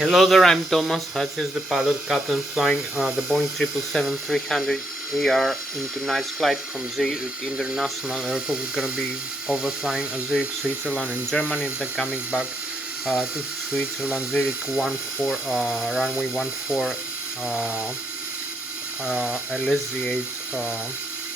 Hello there, I'm Thomas Hatsios, the pilot captain flying the Boeing 777-300ER into night flight from Zurich International Airport. We're going to be overflying Zurich, Switzerland and Germany, then coming back to Switzerland, Zurich 14, runway 14, Lszh,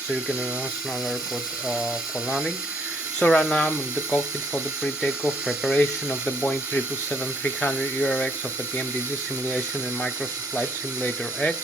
Zurich International Airport for landing. So right now I'm in the cockpit for the pre-takeoff preparation of the Boeing 777-300ERX of the MDG simulation and Microsoft Flight Simulator X.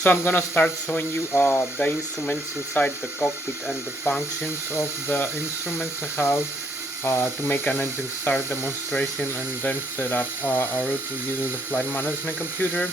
So I'm gonna start showing you the instruments inside the cockpit and the functions of the instruments, how to make an engine start demonstration and then set up a route using the flight management computer.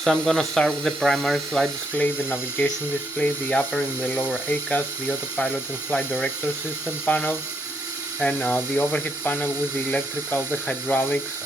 So I'm gonna start with the primary flight display, the navigation display, the upper and the lower ACAS, the autopilot and flight director system panel, and the overhead panel with the electrical, the hydraulics,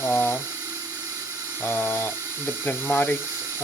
the pneumatics,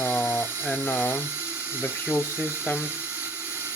and the fuel system,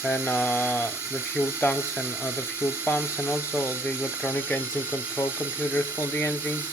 and the fuel tanks and the fuel pumps, and also the electronic engine control computers for the engines,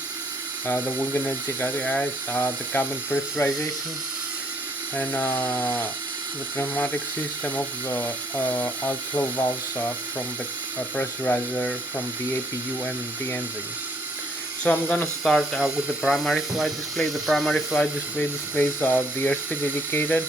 the wing and engine AIs, the cabin pressurization, and the pneumatic system of the outflow valves from the pressurizer from the APU and the engines. So I'm gonna start with the primary flight display. The primary flight display displays the airspeed indicated.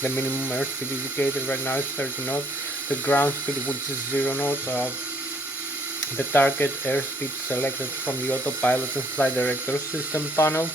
The minimum airspeed indicated right now is 30 knots. The ground speed, which is 0 knots. The target airspeed selected from the autopilot and flight director system panel.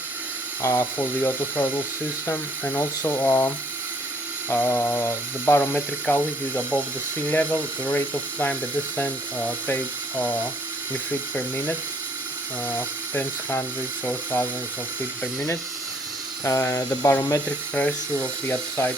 For the auto throttle system, and also the barometric altitude above the sea level, the rate of climb, the descent take in feet per minute, tens, hundreds or thousands of feet per minute, the barometric pressure of the outside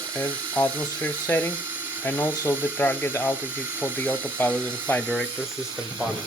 atmosphere setting, and also the target altitude for the autopilot and flight director system panel.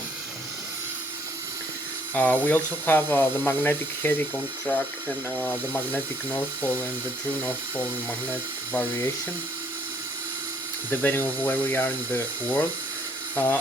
We also have the magnetic heading on track and the magnetic north pole and the true north pole magnetic variation, depending on where we are in the world,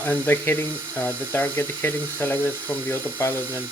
and the heading, the target heading selected from the autopilot and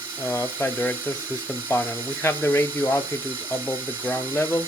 flight director system panel. We have the radio altitude above the ground level,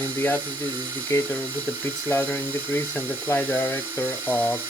in the altitude indicator with the pitch ladder in degrees, and the flight director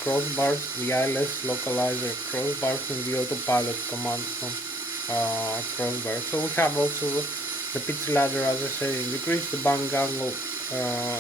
crossbars, the Lszh localizer crossbars, and the autopilot command from crossbar. So we have also the pitch ladder, as I said, in degrees, the bang angle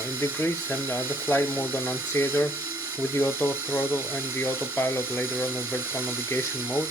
in degrees, and the flight mode annunciator with the auto throttle and the autopilot later on in vertical navigation mode,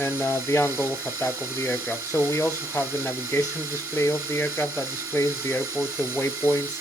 and the angle of attack of the aircraft. So we also have the navigation display of the aircraft that displays the airports, the waypoints.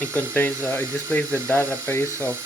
It displays the database of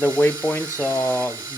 the waypoints,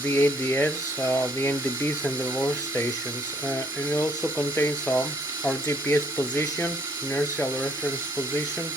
the ADS, the NDBs, and the roll stations. It also contains our GPS position, inertial reference position,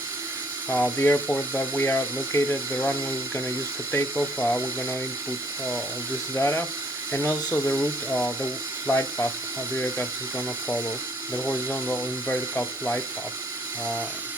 the airport that we are located, the runway we're going to use for takeoff. We're going to input all this data, and also the route, the flight path the aircraft is going to follow, the horizontal and vertical flight path,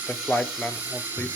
the flight plan of this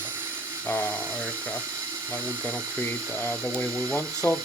aircraft that we're going to create the way we want. So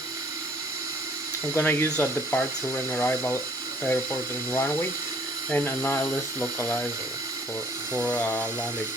I'm going to use a departure and arrival airport and runway, and an Lszh localizer for landing.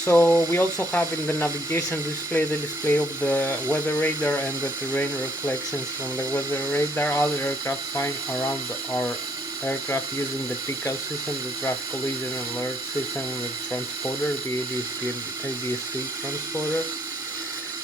So we also have in the navigation display the display of the weather radar and the terrain reflections from the weather radar. Other aircraft flying around our aircraft using the TCAL system, the traffic collision alert system, and the transponder, the ADSB and ADSC transponder.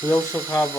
We also have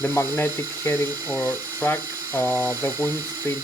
the magnetic heading or track, the wind speed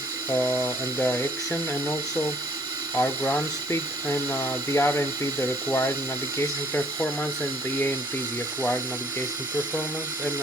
and direction, and also our ground speed, and the RNP, the required navigation performance, and the ANP, the acquired navigation performance, and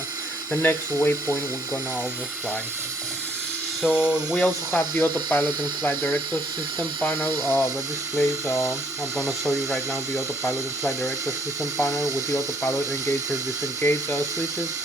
the next waypoint we're gonna overfly. So we also have the autopilot and flight director system panel that displays, I'm gonna show you right now the autopilot and flight director system panel with the autopilot engage and disengage switches,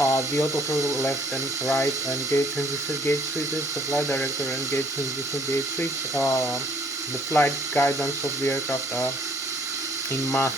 the auto throttle left and right engage and disengage switches, the flight director engage and disengage switch, the flight guidance of the aircraft in Mach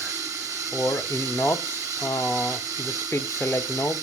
or in knots, the speed select knob,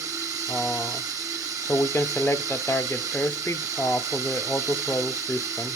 So we can select the target airspeed for the auto throttle system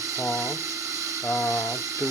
to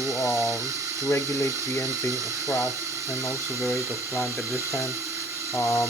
regulate the engine thrust and also the rate of climb and descent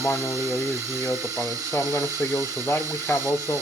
manually or using the autopilot. So I'm going to show you also that. We have also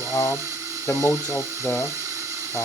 the modes of the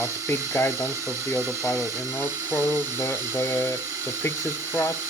speed guidance of the autopilot and also the fixed thrust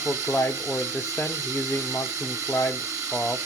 for climb or descent using maximum climb,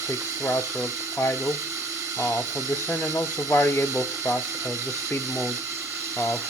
fixed thrust or idle for descent, and also variable thrust as the speed mode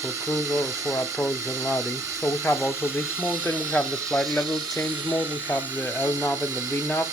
for cruise or for approach and landing. So we have also this mode, and we have the flight level change mode. We have the LNAV and the VNAV,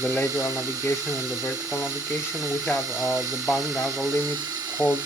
the lateral navigation and the vertical navigation. We have the bank angle limit hold,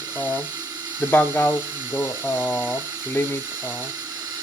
the bank angle limit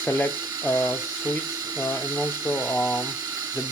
select switch, and also the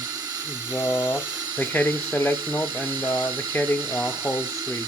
the the heading select knob and the heading hold switch.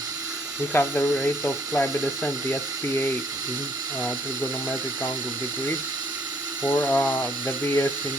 We have the rate of climb and descent, the SPA in trigonometric angle degrees, or the VS in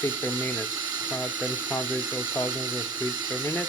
feet per minute, 10 hundreds or thousands of feet per minute.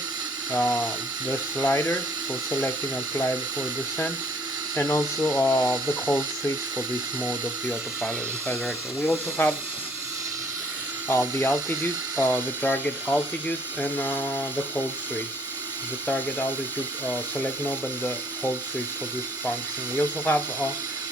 The slider for selecting a climb or descent, and also the hold switch for this mode of the autopilot inside director. We also have the altitude, the target altitude, and the hold switch. The target altitude select knob and the hold switch for this function. We also have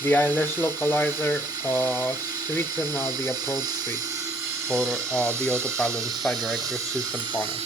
the Lszh localizer switch and the approach switch for the autopilot inside director system panel.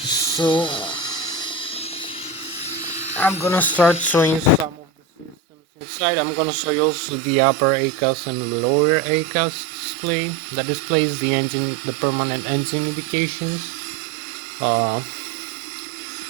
So I'm gonna start showing some of the systems inside. I'm gonna show you also the upper ACAS and the lower ACAS display. That displays the engine, the permanent engine indications.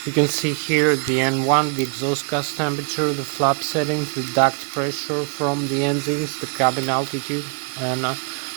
You can see here the N1, the exhaust gas temperature, the flap settings, the duct pressure from the engines, the cabin altitude, and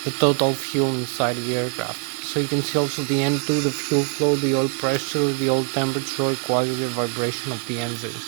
the total fuel inside the aircraft. So you can see also the N2, the fuel flow, the oil pressure, the oil temperature, quality vibration of the engines.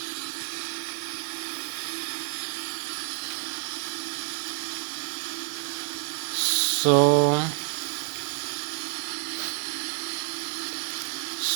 So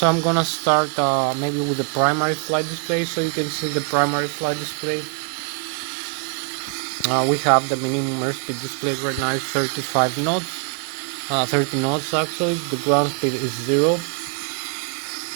I'm gonna start maybe with the primary flight display. So you can see the primary flight display. We have the minimum airspeed display right now is 35 knots, 30 knots actually. The ground speed is 0,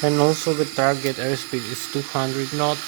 and also the target airspeed is 200 knots.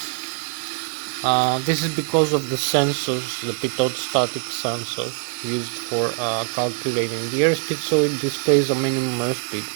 This is because of the sensors, the pitot static sensor used for calculating the airspeed, so it displays a minimum airspeed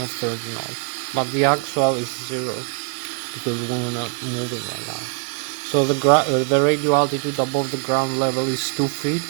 of 30 knots, but the actual is 0 because we're not moving right now. So the radio altitude above the ground level is 2 feet.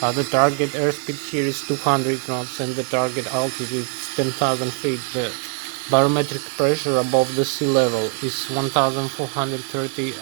The target airspeed here is 200 knots, and the target altitude is 10,000 feet. The barometric pressure above the sea level is 1,430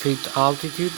feet altitude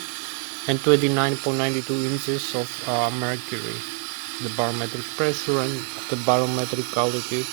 and 29.92 inches of mercury. The barometric pressure and the barometric altitude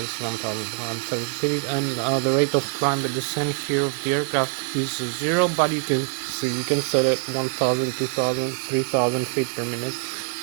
is 1,130 feet, and the rate of climb and descent here of the aircraft is 0, but you can see you can set it 1,000, 2,000, 3,000 feet per minute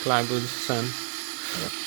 climb and descent.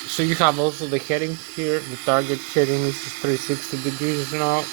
So you have also the heading here. The target heading is 360 degrees now.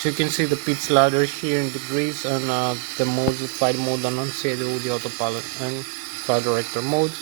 So you can see the pitch ladder here in degrees, and the modes, the flight mode, annunciated, the autopilot and flight director mode.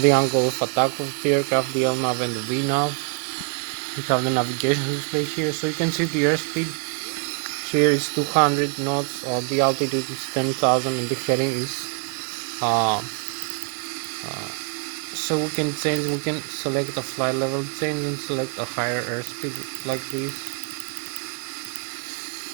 The angle of attack of the aircraft, the LNAV and the VNAV. We have the navigation display here, so you can see the airspeed here is 200 knots, the altitude is 10,000, and the heading is so we can select a flight level change and select a higher airspeed like this,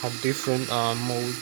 a different mode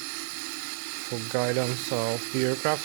for guidance of the aircraft.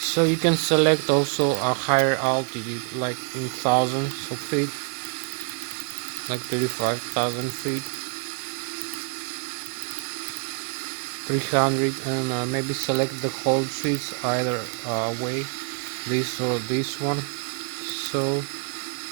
So you can select also a higher altitude, like in thousands of feet, like 35,000 feet, 300, and maybe select the hold switch either way, this or this one. So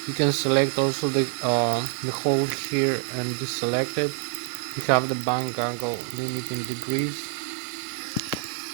you can select also the hold here and deselect it. You have the bank angle limit in degrees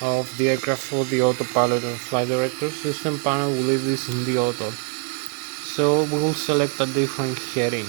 of the aircraft for the autopilot and flight director system panel. We'll leave this in the auto. So we will select a different heading.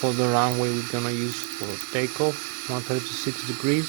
for the runway we're gonna use for takeoff, 136 degrees.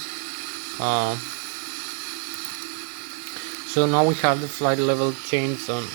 So now we have the flight level change on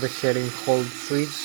the heading hold switch.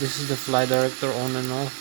This is the flight director on and off.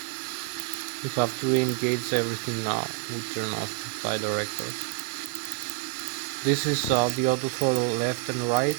We have to re-engage everything now. We turn off the flight director. This is the auto throttle left and right.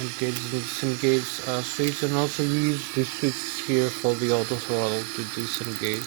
Engage and disengage switch, and also use this switch here for the auto throttle to disengage.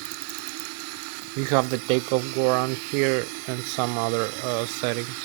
We have the takeoff go around here and some other settings.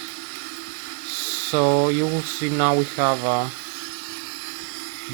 So you will see now we have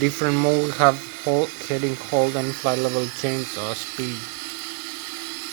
different mode. We have heading, hold, and flight level change speed,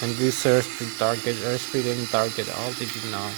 and this airspeed, target airspeed, and target altitude now.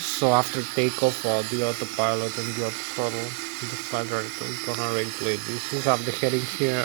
So after takeoff, the autopilot and the auto throttle, the flight director is gonna regulate this. We have the heading here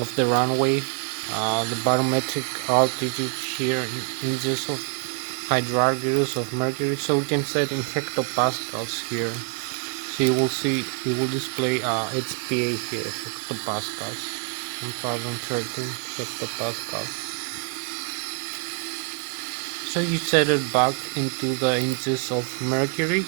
of the runway, the barometric altitude here in inches of hydrargus of mercury, so we can set in hectopascals here. So you will see, it will display HPA here, hectopascals, 1013 hectopascals. So you set it back into the inches of mercury.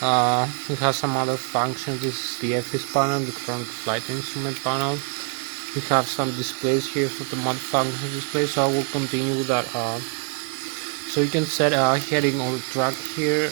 It has some other functions. This is the FS panel, the current flight instrument panel. We have some displays here for the multifunction display, so I will continue with that. So you can set a heading or track here,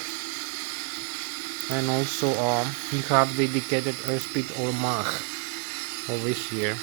and also you have the indicated airspeed or Mach over here.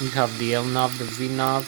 We have the LNAV, the VNAV,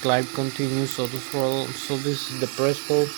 glide continuous, auto throttle. So this is the press hold,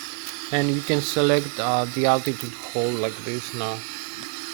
and you can select the altitude hold like this. Now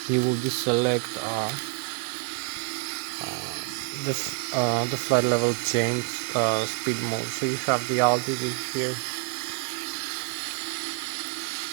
you will deselect the flight level change speed mode. So you have the altitude here.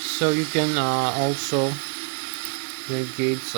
So you can also engage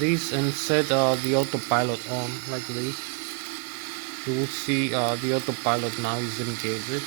this and set the autopilot on like this. You will see the autopilot now is engaged.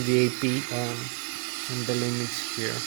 The AP on and the limits here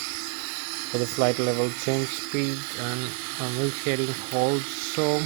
for the flight level change speed and heading hold. So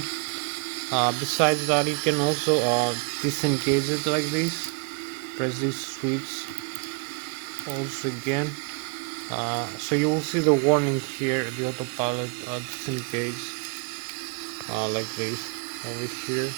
besides that, you can also disengage it like this. Press this switch also again. So you will see the warning here, the autopilot disengage like this over here.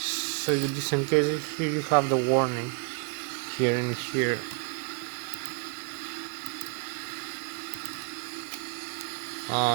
So you disengage it here, you have the warning here and here.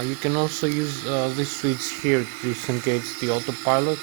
You can also use this switch here to disengage the autopilot.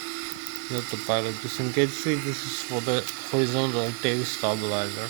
The autopilot disengage switch. This is for the horizontal tail stabilizer.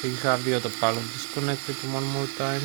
So you have the autopilot disconnected one more time.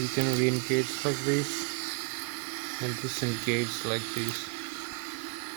You can re-engage like this and disengage like this,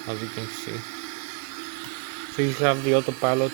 as you can see. So you have the autopilot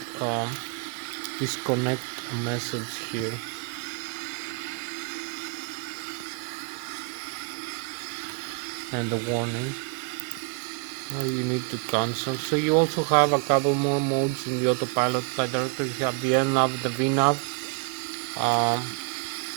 disconnect message here. And the warning. You need to cancel. So you also have a couple more modes in the autopilot flight director. You have the LNAV, the VNAV,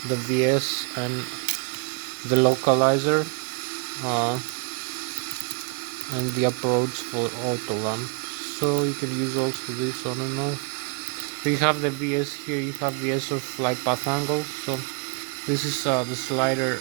the VS, and the localizer, and the approach for auto run. So you can use also this on and off. So you have the VS here. You have VS of flight path angle. So this is the slider.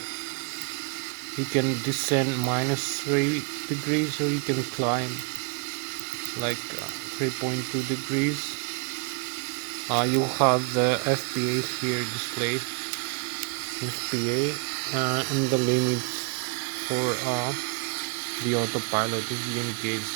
You can descend -3 degrees, or you can climb like 3.2 degrees. You have the FPA here displayed, FPA, and the limits for the autopilot if you engage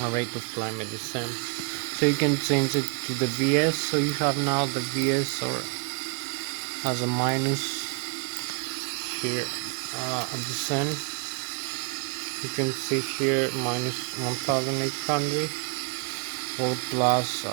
a rate of climb and descent. So you can change it to the VS. So you have now the VS or as a minus here descent. You can see here -1800 or plus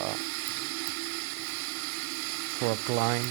for a climb.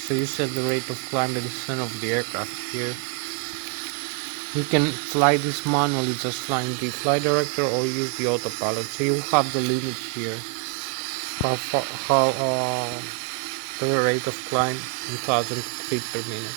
So you set the rate of climb and descent of the aircraft here. You can fly this manually, just flying the flight director, or use the autopilot. So you have the limit here. how the rate of climb in 1000 feet per minute.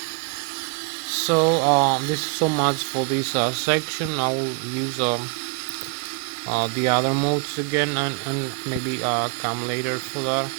So this is so much for this section. I will use the other modes again, and maybe come later for that.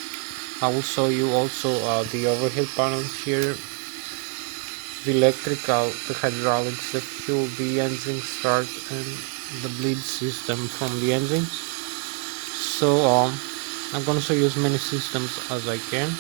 I will show you also the overhead panel here, the electrical, the hydraulics, the fuel, the engine start, and the bleed system from the engine. So I'm gonna show you as many systems as I can.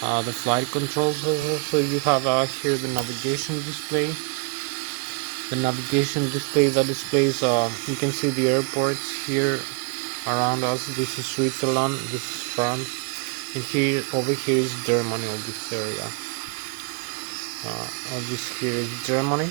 The flight controls also, so you have here the navigation display. The navigation display that displays, you can see the airports here around us. This is Switzerland, this is France, and here over here is Germany. All this area, all this here is Germany.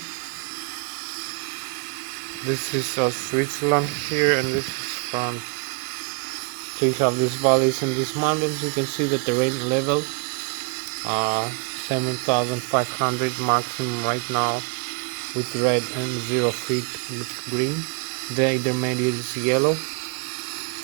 This is Switzerland here, and this is France. So you have these valleys and these mountains. You can see the terrain level, 7,500 maximum right now with red, and 0 feet with green. The intermediate is yellow.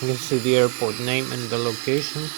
You can see the airport name and the location.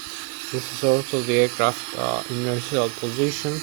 This is also the aircraft inertial position.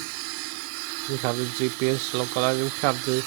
We have the GPS localizer. We have the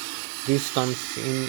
distance in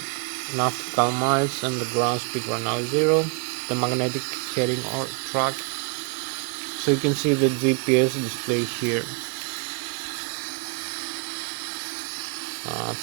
nautical miles, and the ground speed right now is 0. The magnetic heading or track. So you can see the GPS display here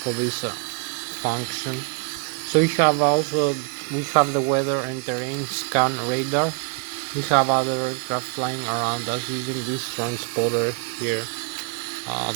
for this function. So we have the weather and terrain scan radar. We have other aircraft flying around us using this transponder here,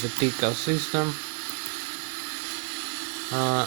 the TICA system,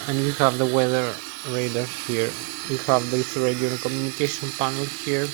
and you have the weather radar here. You have this radio and communication panel here.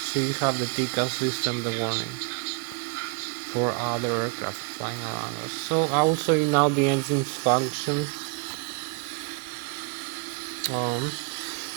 So you have the TICA system, the warning for other aircraft flying around us. So I will show you now the engine's function.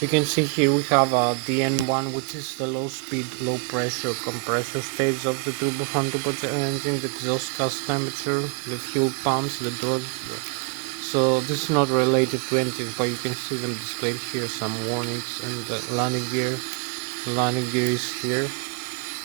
You can see here we have the N1, which is the low speed, low pressure compressor stage of the turbofan engine, the exhaust gas temperature, the fuel pumps, the doors. So this is not related to engines, but you can see them displayed here, some warnings, and the landing gear. The landing gear is here.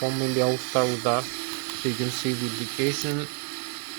Maybe I'll start with that. So you can see the indication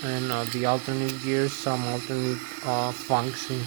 and the alternate gears, some alternate functions.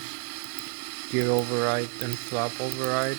Gear override and flap override,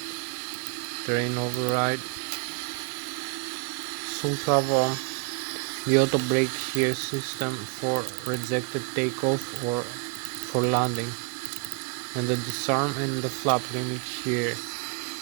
terrain override. So we have the auto brake here system for rejected takeoff or for landing, and the disarm and the flap limit here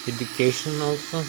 indication also.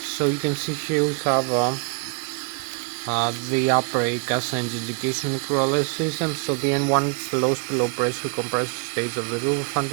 So you can see here we have the upper ACAS engine indication Lszh system. So the N1 is the low speed, low pressure compressor stage of the turbofan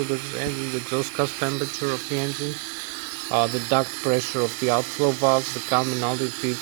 engine, the exhaust gas temperature of the engine, the duct pressure of the outflow valves, the calming altitude,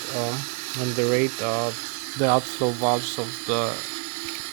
and the rate of the outflow valves of the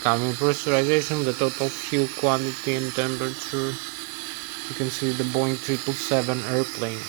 calming pressurization, the total fuel quantity and temperature. You can see the Boeing 777 airplane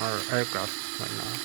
or aircraft right now.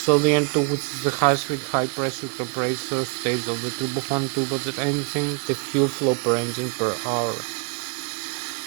So the N2, which is the high speed, high pressure compressor stage of the turbofan turbojet engine, the fuel flow per engine per hour,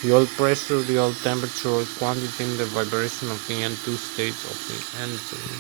the oil pressure, the oil temperature, oil quantity, and the vibration of the N2 stage of the engine.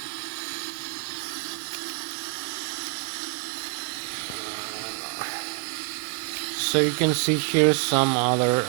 So you can see here some other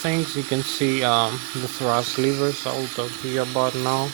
things. You can see the thrust levers I will talk to you about now.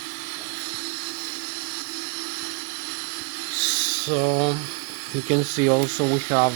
So you can see also we have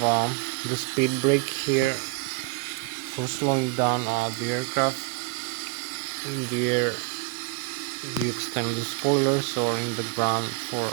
the speed brake here for slowing down the aircraft in the air. You extend the spoilers or in the ground for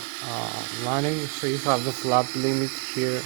landing. So you have the flap limit here,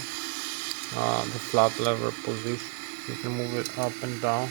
the flap lever position. You can move it up and down.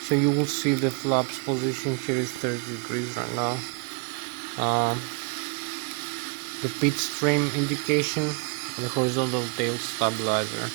So you will see the flaps position here is 30 degrees right now. The pitch stream indication, the horizontal tail stabilizer.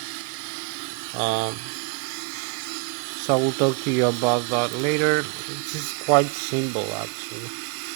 So I will talk to you about that later. It's just quite simple actually.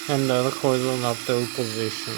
And the horizontal tail position,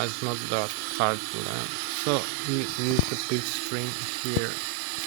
it's not that hard to learn. So you use the pitch stream here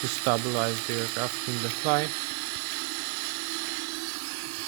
to stabilize the aircraft in the flight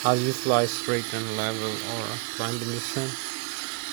as you fly straight and level or climb in descent.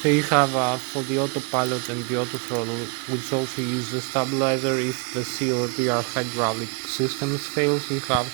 So you have for the autopilot and the auto throttle, which also use the stabilizer if the C or VR hydraulic systems fails. You have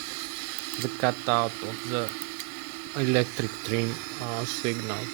the cutout of the electric trim signal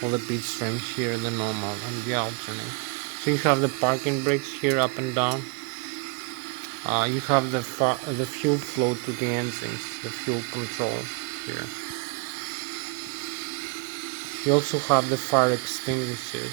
for the pit streams here, the normal and the alternate. So you have the parking brakes here up and down. You have the fuel flow to the engines, the fuel control here. You also have the fire extinguishers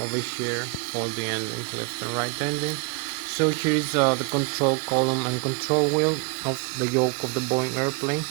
over here for the engines, left and right engine. So here is the control column and control wheel of the yoke of the Boeing airplane.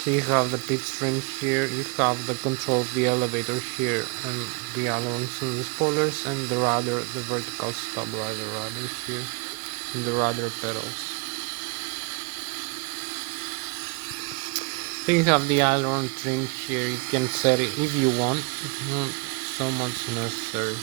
So you have the pit stream here, you have the control of the elevator here, and the ailerons and the spoilers, and the rudder, the vertical stabilizer rudder here, and the rudder pedals. So you have the aileron trim here, you can set it if you want, it's not so much necessary,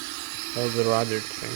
or the rudder trim.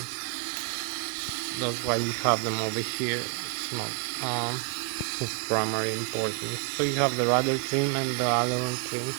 That's why you have them over here, it's not of primary importance. So you have the rudder trim and the aileron trim.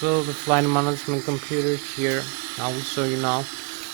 So the flight management computer here, I will show you now.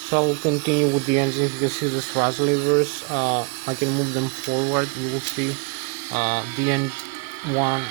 So I will continue with the engines. You can see the thrust levers, I can move them forward. You will see the N1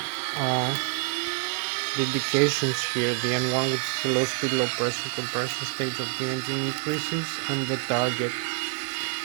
the indications here, the N1 which is the low speed, low pressure compression stage of the engine increases, and the target,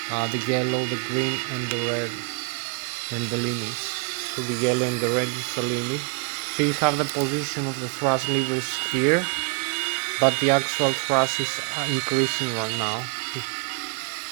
the yellow, the green and the red, and the limits. So the yellow and the red is the limit. So you have the position of the thrust levers here, but the actual thrust is increasing right now.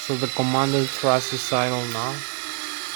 So the commanded thrust is idle now,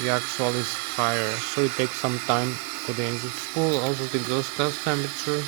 the actual is higher, so it takes some time for the engine to cool. Also the exhaust gas temperature,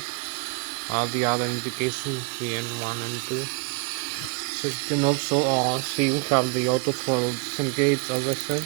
the other indications, the N1 and 2. So you can also see we have the auto throttle disengage, as I said,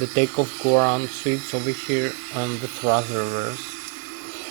the takeoff ground switch over here, and the thrust reverse,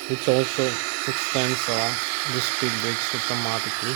which also extends the speed brakes automatically.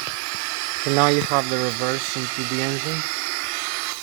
So now you have the reverse into the engine,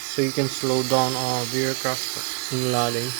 so you can slow down the aircraft in landing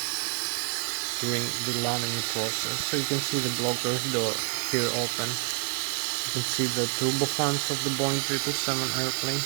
during the landing process. So you can see the blockers door here open. You can see the turbofans of the Boeing 777 airplane.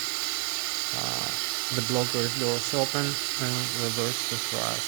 The blockers doors open and reverse the thrust.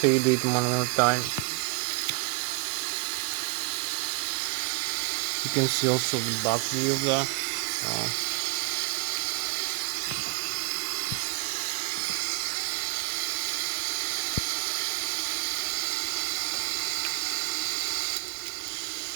So you do it one more time. You can see also the back view of that.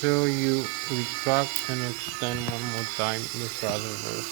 So you retract and extend one more time the thrust reverse.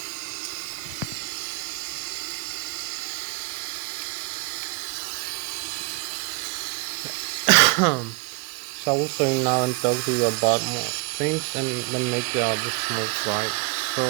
So I will show you now and talk to you about more things and then make the smooth flight. So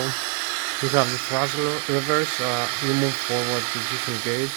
you have the thrust reverse, you move forward to disengage.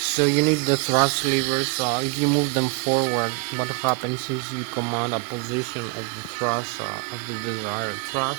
So you need the thrust levers. If you move them forward, what happens is you command a position of the thrust, of the desired thrust.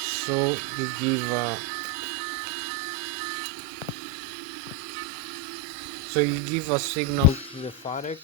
So you give a signal to the FADEX.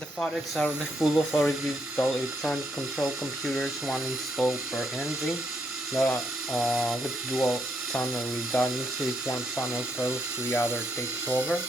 The FADEX are the full authority digital electronic control computers, one installed per engine. With dual channel redundancy, if one channel fails, the other takes over.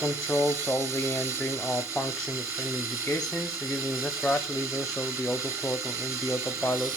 Controls all the engine functions and indications using the thrust lever, so the auto throttle and the autopilot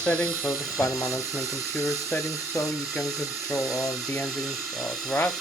settings, so the flight management computer settings, so you can control the engine's thrust.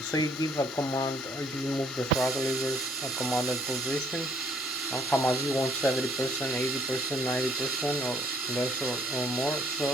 So you give a command, you move the throttle levers a commanded position. How much you want, 70%, 80%, 90%, or less or more. So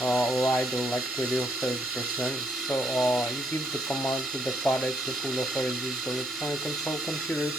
or idle like 20 or 30%. So you give the command to the FADEX, the full authority digital electronic control computers,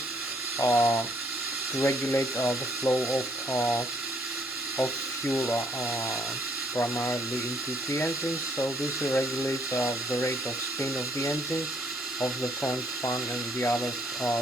to regulate the flow of fuel primarily into the engine, so this regulates the rate of spin of the engine, of the front fan and the other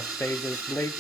stages blades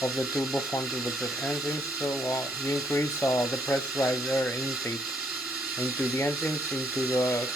of the turbofan turbojet engine. So you increase the pressurized air intake into the engines, into the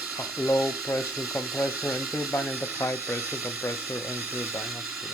low pressure compressor and turbine, and the high pressure compressor and turbine of the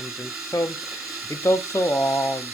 engine. So it also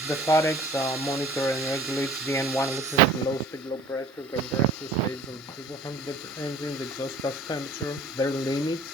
the FADEX monitor and regulates the N1, which is the low speed, low pressure compressor stage of the turbofan engine, the exhaust gas temperature, their limits,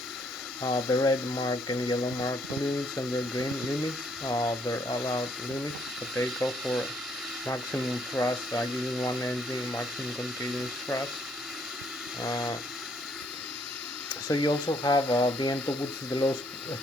the red mark and yellow mark limits, and the green limits, their allowed limits for takeoff for maximum thrust using one engine, maximum continuous thrust. So you also have the N2, which is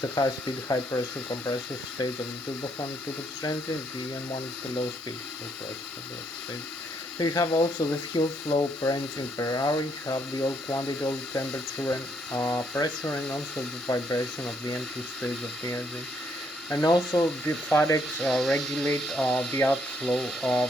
the high speed, high pressure compressor stage of the turbofan turbojet engine. The N1 is the low speed, low pressure stage. So you have also the fuel flow per engine per hour. You have the oil quantity, oil temperature and pressure, and also the vibration of the N2 stage of the engine. And also the FADEX regulate the outflow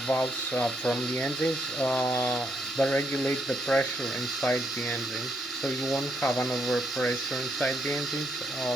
valves from the engines that regulate the pressure inside the engine. So you won't have an overpressure inside the engine.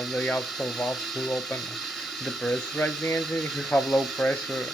The outflow valves will open to pressurize the engine. If you have low pressure,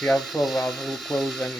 the outflow valve will close and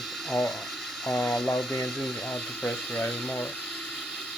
allow the engine to pressurize more.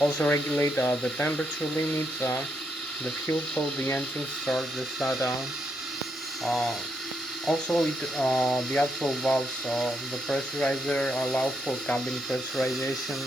Also regulate the temperature limits, the fuel flow, the engine start, the shutdown. Also, the outflow valves, the pressurizer allow for cabin pressurization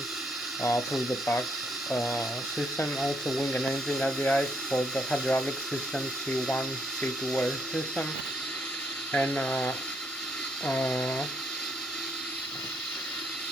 through the pack system. Also, wing and engine ADI for the hydraulic system, C1, C2 air system, and uh,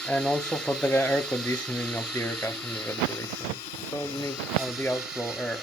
and also for the air conditioning of the aircraft and the ventilation. So you need the outflow air,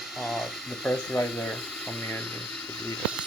the pressurizer from the engine to be there.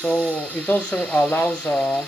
So it also allows the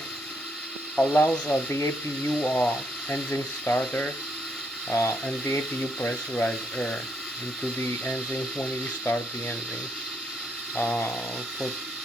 APU engine starter and the APU pressurized air into the engine when you start the engine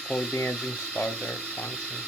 for the engine starter function.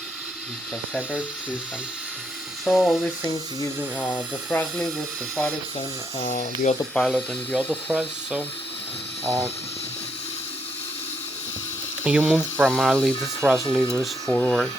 It's a separate system. So all these things using the thrust levers, the FADEX, and the autopilot and the auto thrust. So you move primarily the thrust levers forward.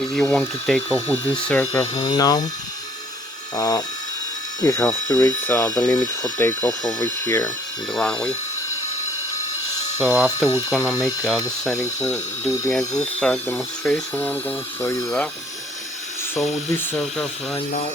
If you want to take off with this aircraft now, you have to reach the limit for takeoff over here in the runway. So after we're gonna make the settings and do the engine start demonstration, I'm gonna show you that. So with this aircraft right now,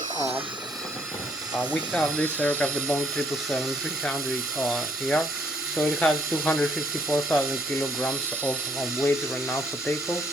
we have this aircraft, the Boeing 777-300ER. So it has 254,000 kilograms of weight right now for takeoff.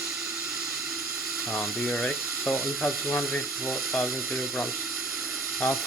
DRX. So it has 254,000 kilograms,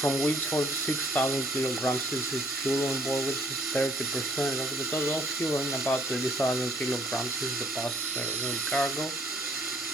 from which 46,000 kilograms is its fuel on board, which is 30% of the total fuel, and about 30,000 kilograms is the passenger and cargo.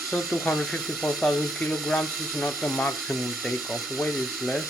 So 254,000 kilograms is not the maximum takeoff weight, it's less.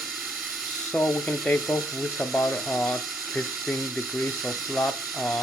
So we can take off with about 15 degrees of flat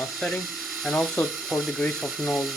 setting, and also 4 degrees of nose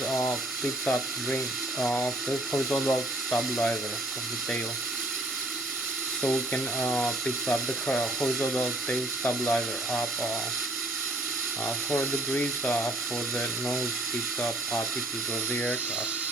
pitch up ring, the horizontal stabilizer of the tail. So we can pitch up the horizontal tail stabilizer up 4 degrees for the nose pitch up attitude of the aircraft.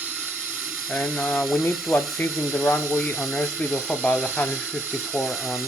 And we need to achieve in the runway an airspeed of about 154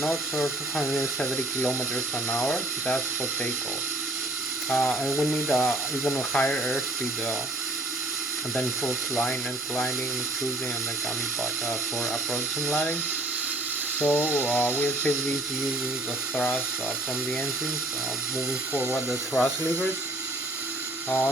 knots or 270 kilometers an hour. That's for takeoff. And we need even a higher airspeed than for flying and climbing, cruising, and then coming back for approach and landing. So we achieve this using the thrust from the engines, moving forward the thrust levers.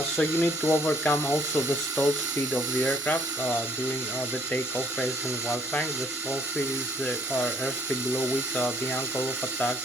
So you need to overcome also the stall speed of the aircraft during the takeoff phase and while flying. The stall speed is the airspeed below which the angle of attack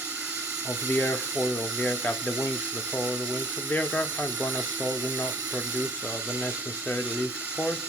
of the airfoil of the aircraft, the wings, the forward wings of the aircraft are gonna stall, will not produce the necessary lift force.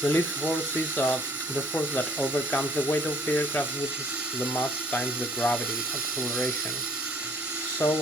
The lift force is the force that overcomes the weight of the aircraft, which is the mass times the gravity acceleration. So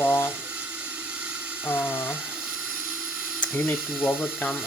you need to overcome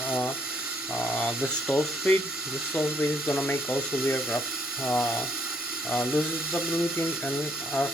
the stall speed. The stall speed is gonna make also the aircraft loses stability and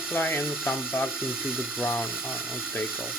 fly and come back into the ground on takeoff.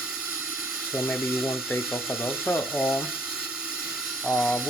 So maybe you won't take off at all. So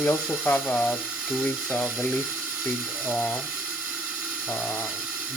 we also have to reach the lift speed, uh,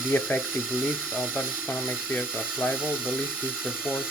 the effective lift that is gonna make the aircraft flyable. The lift is the force.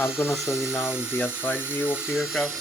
I'm gonna show you now in the outside view of the aircraft.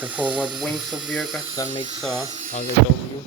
The forward wings of the aircraft that makes, as I told you,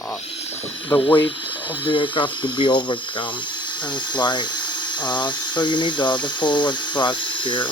uh, the weight of the aircraft to be overcome and fly. So you need the forward thrust here.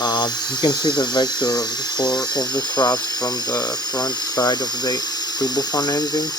You can see the vector of the thrust from the front side of the turbofan engine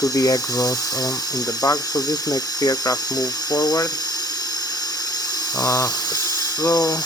to the exhaust in the back. So this makes the aircraft move forward. So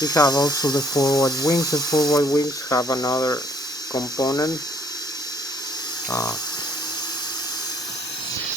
we have also the forward wings. The forward wings have another component.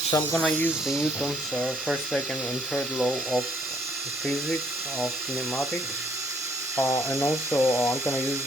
So I'm gonna use the Newton's first, second, and third law of physics of pneumatics, and also I'm gonna use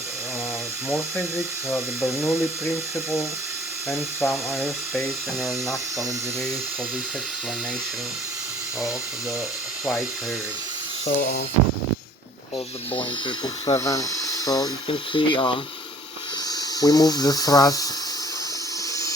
more physics, the Bernoulli principle, and some aerospace and aeronautical engineering for this explanation of the flight theory. So for the Boeing 777, so you can see we move the thrust.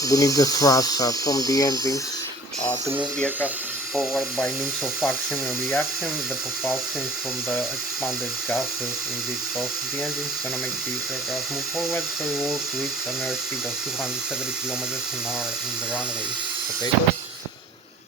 We need the thrust from the engine to move the aircraft forward by means of action and reaction. The propulsion from the expanded gases in the exhaust of the engine is going to make the aircraft move forward, so we will reach an airspeed of 270 kilometers an hour in the runway. Okay,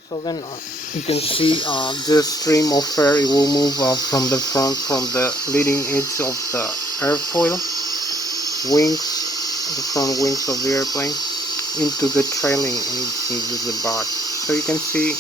so then you can see the stream of air. It will move from the front, from the leading edge of the airfoil wings, the front wings of the airplane, into the trailing into the back. So you can see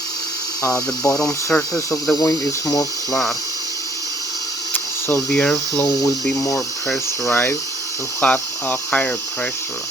the bottom surface of the wing is more flat, so the airflow will be more pressurized and have a higher pressure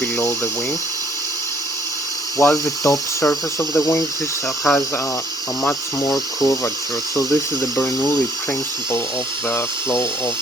below the wing, while the top surface of the wings has a much more curvature. So this is the Bernoulli principle of the flow of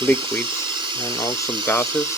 liquids and also gases.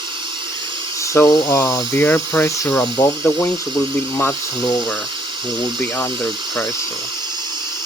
So the air pressure above the wings will be much lower, it will be under pressure.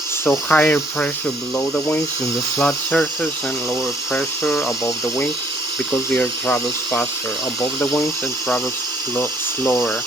So higher pressure below the wings in the flat surface and lower pressure above the wings, because the air travels faster above the wings and travels slower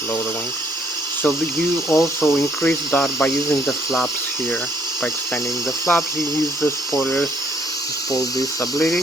below the wings. So you also increase that by using the flaps here. By extending the flaps, you use the spoilers to spoil this ability.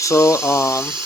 So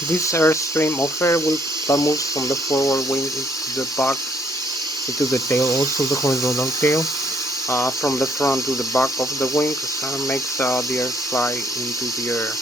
this airstream of air that moves from the forward wing into the back, into the tail, also the horizontal tail, from the front to the back of the wing, makes the air fly into the air.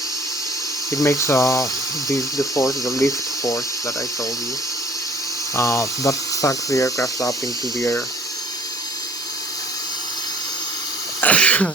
It makes the force, the lift force that I told you, that sucks the aircraft up into the air.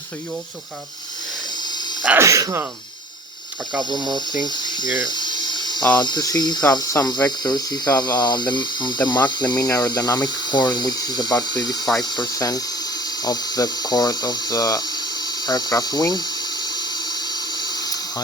So you also have a couple more things here. To see, you have some vectors. You have the Mach, the mean aerodynamic chord, which is about 35% of the chord of the aircraft wing.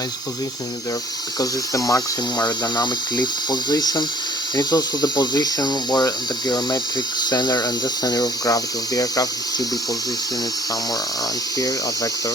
It's positioned there because it's the maximum aerodynamic lift position, and it's also the position where the geometric center and the center of gravity of the aircraft should be positioned somewhere around here. A vector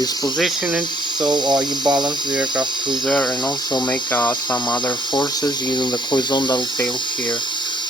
is positioned, so you balance the aircraft through there, and also make some other forces using the horizontal tail here,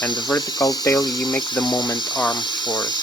and the vertical tail you make the moment arm force.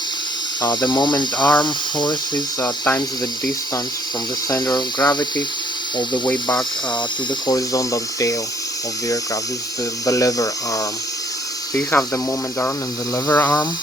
The moment arm force is times the distance from the center of gravity all the way back to the horizontal tail of the aircraft. This is the lever arm. So you have the moment arm and the lever arm.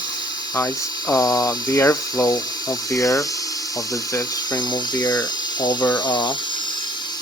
It's the airflow of the air, of the jet stream of the air over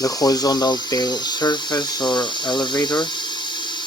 the horizontal tail surface or elevator,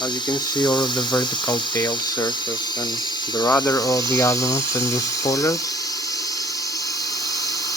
as you can see, or the vertical tail surface, and the rudder or the ailerons and the spoilers.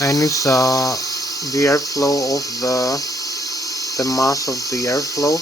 And it's the airflow of the mass of the airflow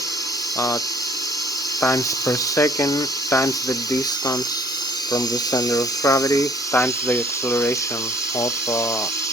times per second times the distance from the center of gravity times the acceleration of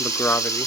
the gravity.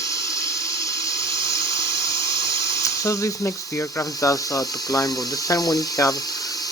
So this makes the aircraft just to climb or descend when you have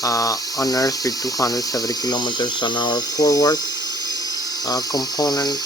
on airspeed 270 kilometers an hour forward component,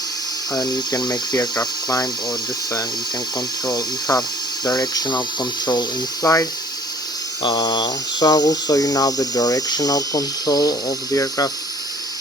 and you can make the aircraft climb or descend. You can control, you have directional control in flight. So I will show you now the directional control of the aircraft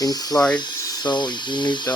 in flight. So you need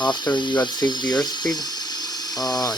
after you achieve the airspeed,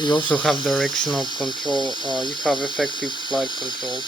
you also have directional control. You have effective flight controls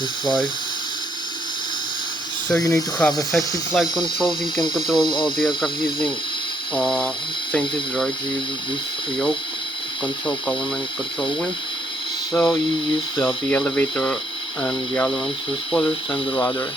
in flight. So you need to have effective flight controls. You can control the aircraft using changes direction. You use yoke control column and control wheel. So you use the elevator and the aileron spoilers and the rudder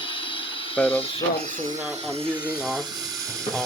pedals. So now I'm using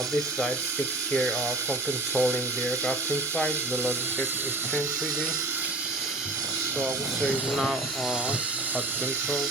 this side stick here for controlling the aircraft in flight. The Lszh Extreme 3D. So I will show you now how to control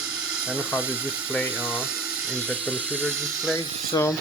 and how to display in the computer display. So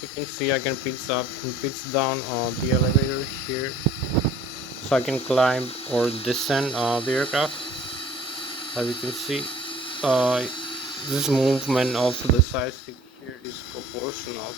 you can see I can pitch up and pitch down the elevator here, so I can climb or descend the aircraft. As you can see, this movement of the side stick here is proportional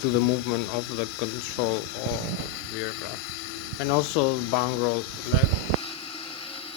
to the movement of the control of the aircraft, and also bang roll left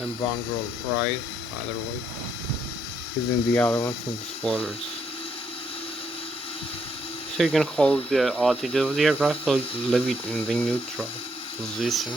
and bang roll right, either way, using the ailerons and the spoilers. So you can hold the altitude of the aircraft or leave it in the neutral position,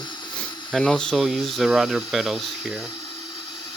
and also use the rudder pedals here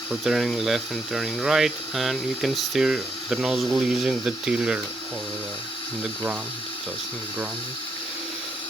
for turning left and turning right, and you can steer the nozzle using the tiller over there in the ground, just in the ground.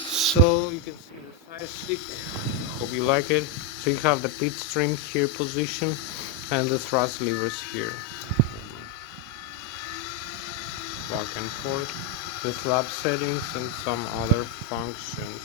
So you can see the side stick. Hope you like it. So you have the pitch trim here position and the thrust levers here, back and forth, the flap settings and some other functions.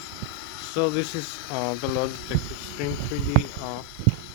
So this is the Lszh Extreme 3D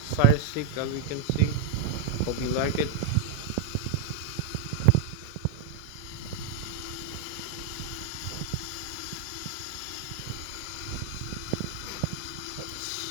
side stick, as we can see. Hope you like it.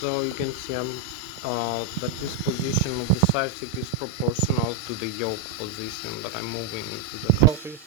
So you can see that this position of the side stick is proportional to the yoke position that I'm moving into the cockpit.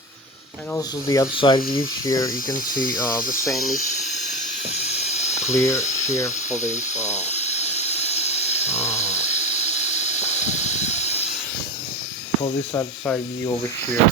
And also the outside view here, you can see the same is clear here for this outside view over here.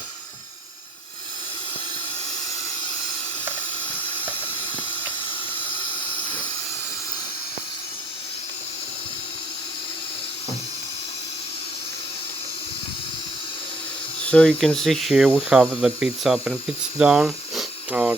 So you can see here we have the pitch up and pitch down,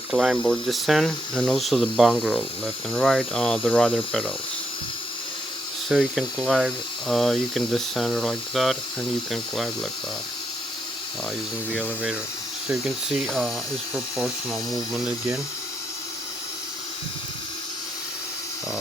climb or descend, and also the bang roll left and right, the rudder pedals. So you can climb, you can descend like that, and you can climb like that using the elevator. So you can see it's proportional movement again.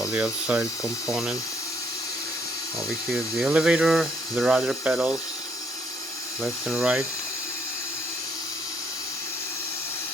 The outside component over here, the elevator, the rudder pedals left and right,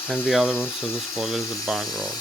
and the other ones, so the spoilers, the bang roll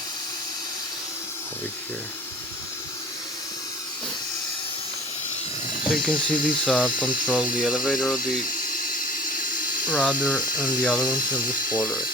over here. So you can see these control the elevator, the rudder, and the other ones are the spoilers.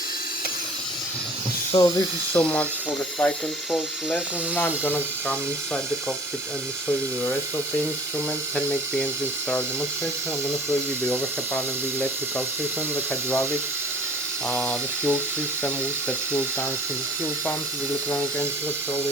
So this is so much for the flight control lesson. Now I'm gonna come inside the cockpit and show you the rest of the instruments and make the engine start demonstration. I'm gonna show you the overhead panel, the electrical system, the hydraulic, the fuel system with the fuel tanks and the fuel pumps, the electronic engine control,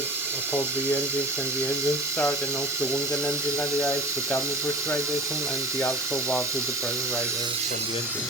hold the engines and the engine start, and also wing and engine lights, the cabin pressurization, and the outflow valve to the pressurizer from the engine.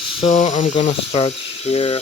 So I'm gonna start here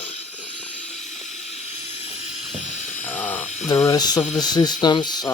the rest of the systems,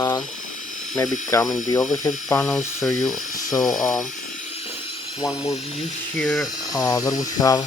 maybe come in the overhead panel. One more view here that we have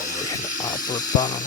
overhead upper panel.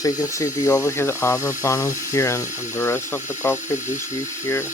So you can see the overhead upper panel here, and the rest of the cockpit, this view here.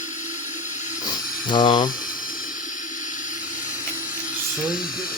So you can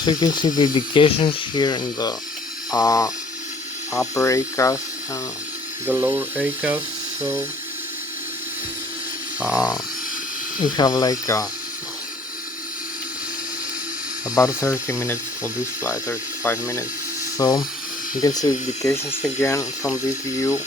So you can see the indications here in the upper ACAS the lower ACAS. So we have like about 30 minutes for this flight, 35 minutes. So you can see indications again from this view.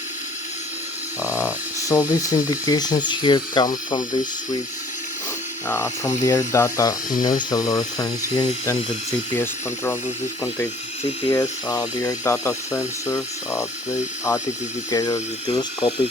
So these indications here come from this switch, from the air data inertial reference unit and the GPS controller. This contains the GPS, the air data sensors, the altitude indicator, the gyroscopic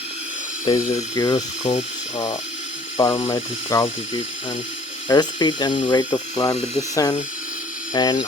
laser gyroscopes, barometric altitude and airspeed and rate of climb and descent, and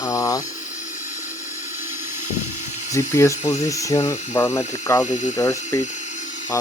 GPS position, barometric altitude, airspeed,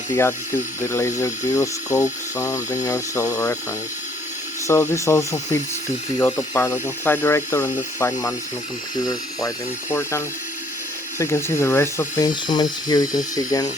the altitude, the laser gyroscopes, the inertial reference. So this also feeds to the autopilot and flight director and the flight management computer, quite important. So you can see the rest of the instruments here. You can see again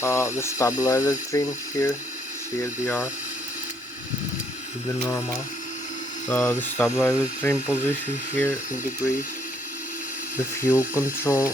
the stabilizer trim here. Here they are, the normal. The stabilizer trim position here in degrees. The fuel control,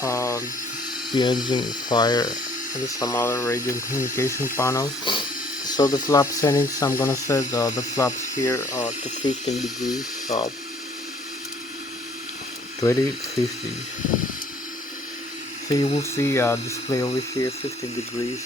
the engine fire, and some other radio communication panels. So the flap settings, I'm gonna set the flaps here to 15 degrees, 20, 50. So you will see display over here 15 degrees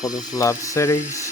for the flap settings.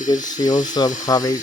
You can see also I'm having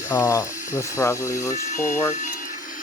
the thrust levers forward.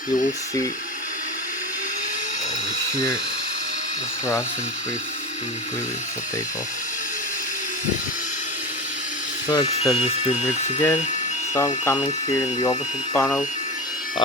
You will see over here the thrust increase to increase for takeoff. So extend the speed brakes again. So I'm coming here in the overhead panel.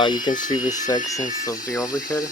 You can see the sections of the overhead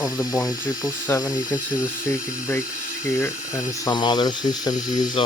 of the Boeing 777. You can see the circuit breakers here and some other systems used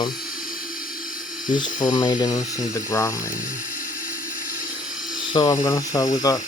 for maintenance in the ground maintenance. So I'm gonna start with that.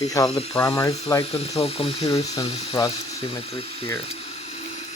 We have the primary flight control computers and the thrust symmetry here.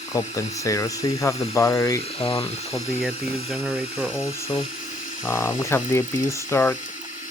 Compensator. So you have the battery on for the APU generator also. We have the APU start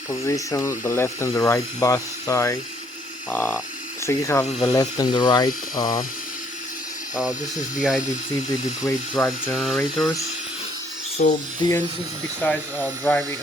position, the left and the right bus tie. So you have the left and the right. This is the IDT, the great drive generators. So the engines, besides driving,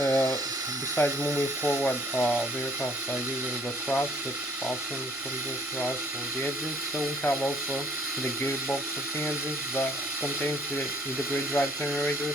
besides moving forward, the aircraft are using the thrust, the propulsion from the thrust of the engines. So we have also the gearbox of the engines that contains the great drive generators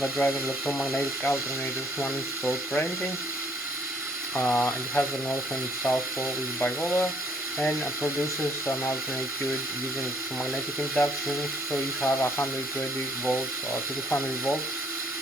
that drive electromagnetic alternators. One is called renting. It has a north and south pole is bipolar, and produces an alternate current using magnetic induction. So you have 120 volts or 200 volts,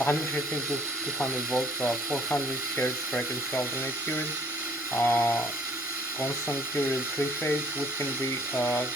115 to 200 volts, 400 Hz frequency alternate current, constant current three-phase, which can be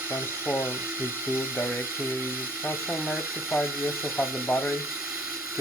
transformed into directly transformer rectified. You also have the battery,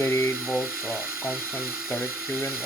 28 volts, constant direct current,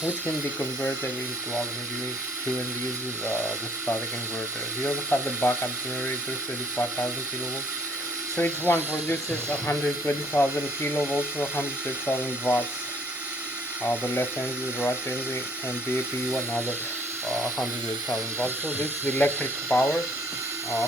which can be converted into alternate current using the static inverter. You also have the backup generator, 35,000 kilovolts. So each one produces 120,000 kilovolts or 130,000 watts. The left engine, the right engine, and the APU another 100,000 watts. So this is the electric power.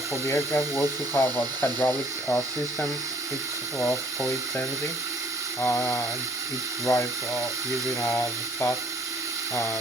For the aircraft, we also have a hydraulic system. It's for its engine. It drives using the fast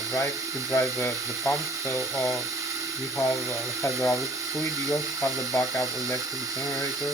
drive to drive the pump. So you have hydraulic fluid. You also have the backup electric generator,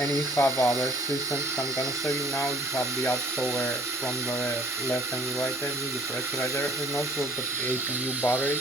and you have other systems. I'm gonna show you now. You have the outflow air from the left and right engine, the pressurizer, and also the APU battery.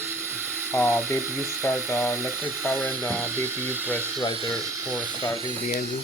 The APU start electric power, and the APU pressurizer for starting the engine.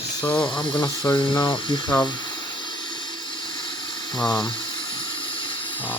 So I'm gonna show you now. You have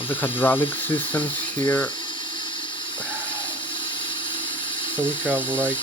the hydraulic systems here. So we have like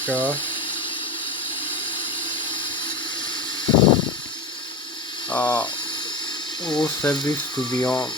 we'll set this to the on,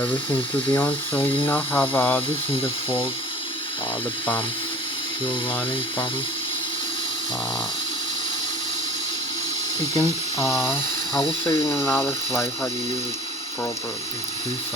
everything to the on. So you now have this in the default, the pumps, fuel lining pumps. You can I will show you in another slide how to use it properly. This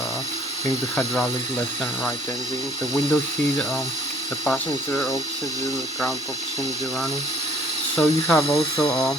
being the hydraulic left and right engine. The window sheet, the passenger oxygen, the ground proximity running. So you have also,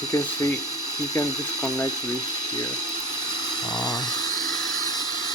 you can see, you can disconnect this here.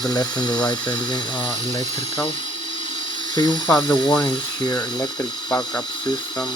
The left and the right engine electrical. So you have the warnings here, electric backup system.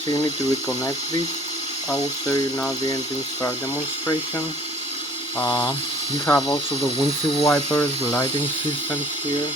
So you need to reconnect this. I will show you now the engine start demonstration. You have also the windshield wipers, the lighting systems here,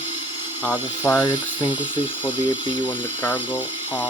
the fire extinguishers for the APU and the cargo,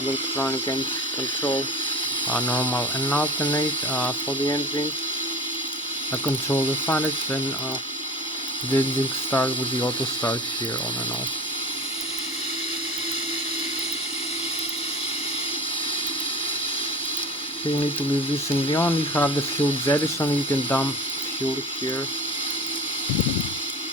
the electronic engine control, normal and alternate for the engine, control the fans, and the engine start with the auto start here on and off. So you need to leave this in the on. You have the fuel jettison, you can dump fuel here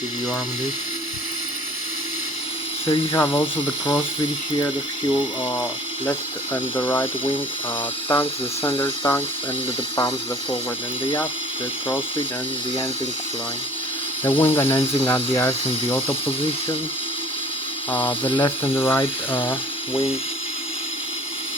if you arm this. So you have also the crossfeed here, the fuel left and the right wing tanks, the center tanks, and the pumps, the forward and the aft, the crossfeed and the engine line. The wing and engine are the eyes in the auto position, the left and the right wing.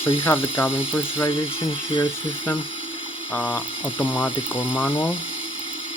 So you have the cabin pressurization here system, automatic or manual.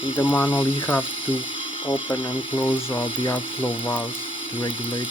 In the manual you have to open and close the outflow valves to regulate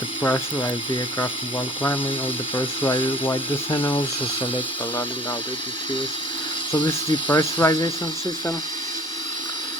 the pressurize the aircraft while climbing, or the pressurize while descending. Also select the landing altitude here. So this is the pressurization system.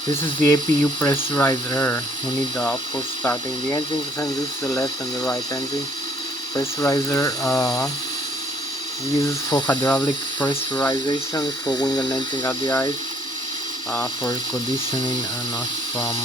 This is the APU pressurizer we need for starting the engines, and this is the left and the right engine pressurizer. Uses for hydraulic pressurization for wing and engine at the eyes, for conditioning and some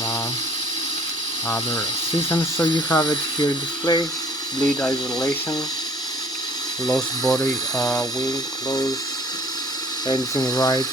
other systems. So you have it here displayed: bleed isolation, lost body, wing close, engine right,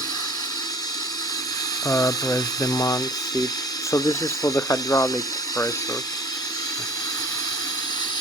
press demand seat. So this is for the hydraulic pressure.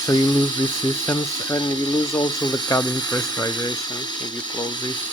So you lose these systems, and you lose also the cabin pressurization if you close this,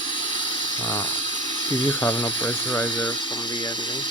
if you have no pressurizer from the engine.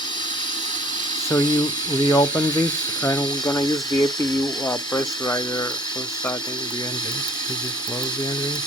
So you reopen this, and we're gonna use the APU pressurizer for starting the engine. If you close the engine,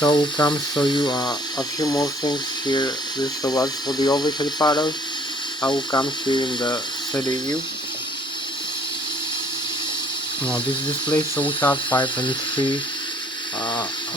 so we'll come show you a few more things here. This is the ones for the overhead paddle. I will come here in the CDU. This display, so we have 5 and 3,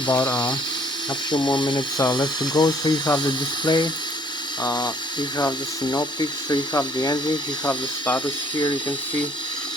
about a few more minutes left to go. So you have the display, you have the synoptics, so you have the engines, you have the status here. You can see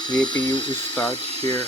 the APU is start here,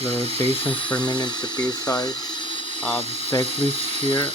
the rotations per minute, the PSI, the checklist here,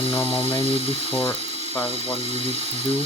the normal menu before start what you need to do.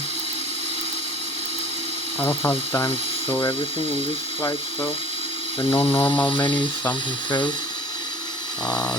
I don't have time to show everything in this slide, so the non-normal menu is something else.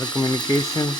The communications,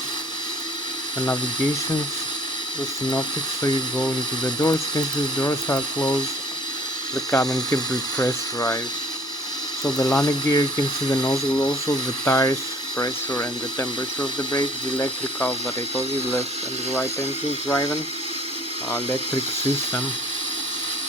the navigations, the synoptics, so you go into the doors. You can see the doors are closed, the cabin can be pressurized. So the landing gear, you can see the nozzle, also the tires, pressure and the temperature of the brakes, the electrical that I told you, left and the right engine driving, electric system.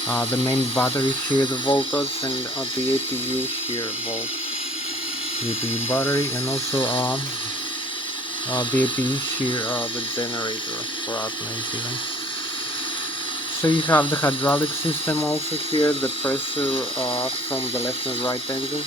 The main battery here, the voltage, and the APU here, the APU battery, and also the APU here, the generator for maintenance. So you have the hydraulic system also here, the pressure from the left and right engine,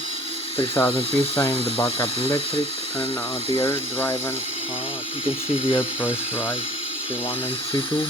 3000 psi in the backup electric, and the air driving. You can see the air pressurized, C1 and C2.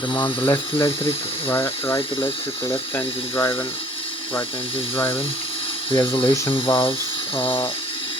The left electric, right electric, left engine driving, right engine driving, the isolation valves,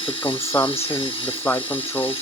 the consumption, the flight controls,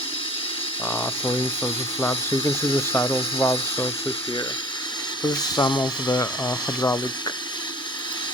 for inside the flaps. So you can see the side of valves also here. This is some of the hydraulic,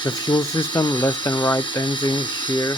the fuel system, left and right engine here,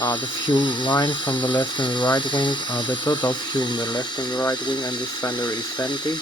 the fuel line from the left and the right wing, the total fuel in the left and the right wing, and the center is empty.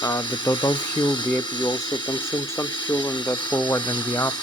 The total fuel, the APU also consumes some fuel in the forward and the aft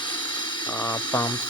pump.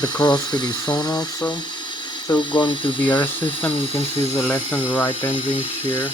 The crossfeed is on also. So going to the air system, you can see the left and the right engines here.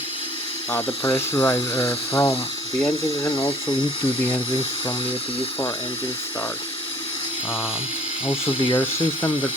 The pressurizer from the engines and also into the engines from the APU for engine start. Also the air system, the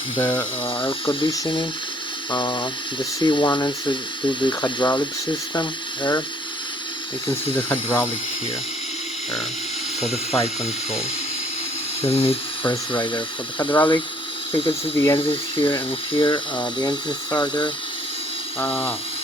air conditioning, the C1 enters to the hydraulic system air. You can see the hydraulic here for the flight control. So you need pressurizer for the hydraulic. So you can see the engines here and here, the engine starter.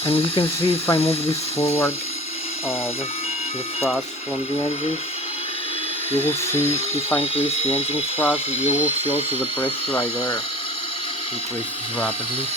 And you can see if I move this forward, the thrust from the engines, you will see if I increase the engine thrust, you will see also the pressurizer increases rapidly.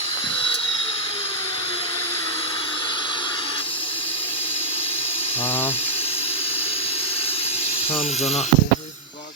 So I'm gonna move this back.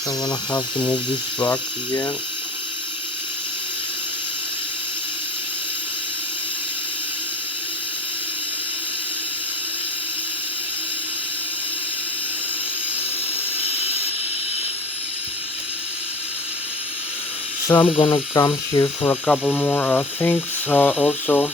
So I'm gonna have to move this back again. So I'm gonna come here for a couple more things. Also,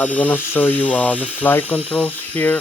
I'm gonna show you the flight controls here.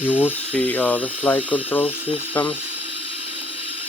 You will see the flight control systems.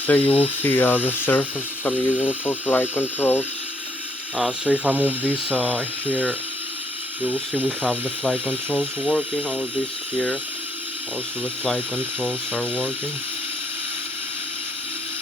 So you will see the surfaces I'm using for flight controls. So if I move this here, you will see we have the flight controls working. All this here, also the flight controls are working.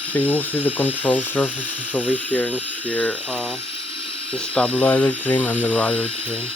So you will see the control surfaces over here and here, the stabilizer trim and the rudder trim.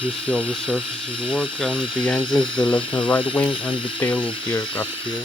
You see all the surfaces work, and the engines, the left and right wing, and the tail of the aircraft here.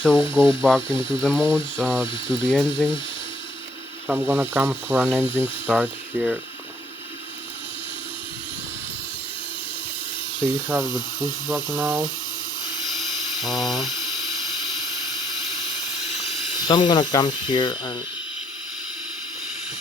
So we'll go back into the modes, to the engines. So I'm gonna come for an engine start here. So you have the pushback now. So I'm gonna come here and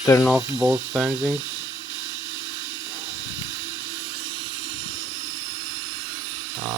turn off both engines.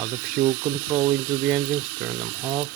The fuel control into the engines, turn them off.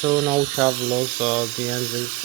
So now we have lost the engines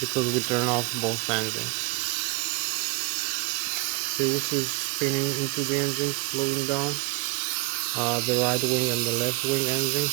because we turn off both engines. So you see spinning into the engine, slowing down the right wing and the left wing engine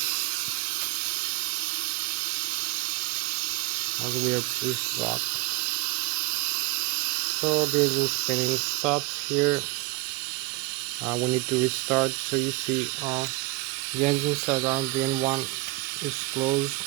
as we are pushed back. So the engine spinning stops here. We need to restart. So you see the engines are down, the N1 is closed,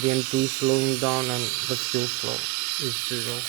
the N2 is slowing down, and the fuel flow is 0.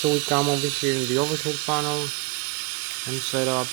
So we come over here in the overhead panel and set up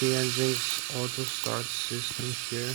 the engine's auto start system here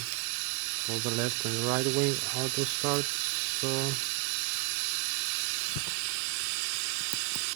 for the left and right wing auto start. So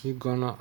you're gonna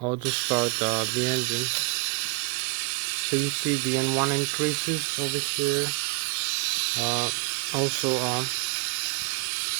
auto start the engine. So you see the N1 increases over here. Also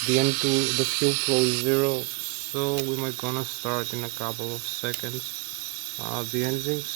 the N2, the fuel flow is 0, so we might gonna start in a couple of seconds the engines.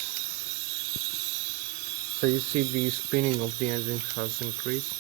So you see the spinning of the engine has increased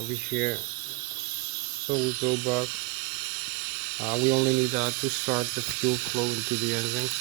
over here. So we go back. We only need to start the fuel flow into the engines.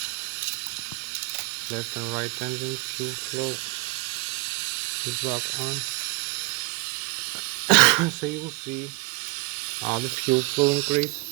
Left and right engine fuel flow is back on. So you will see the fuel flow increase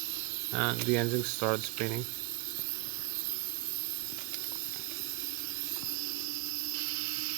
and the engine starts spinning.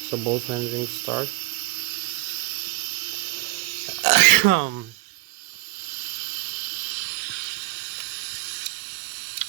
So both engines start.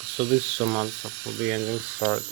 So this is Samantha for the engine start.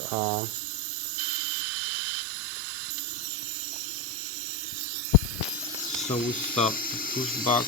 So we stop the push back,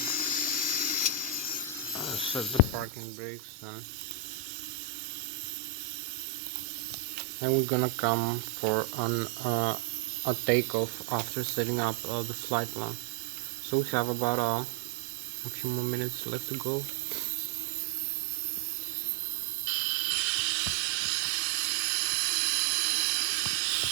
set the parking brakes, and we're gonna come for a takeoff after setting up the flight plan. So we have about a few more minutes left to go.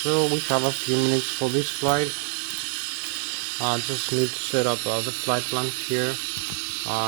So we have a few minutes for this flight. Just need to set up the flight plan here.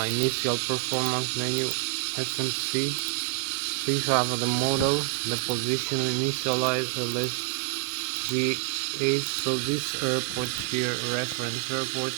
Initial performance menu, FMC. So you have the model, the position, initialize Lszh. So this airport here, reference airport,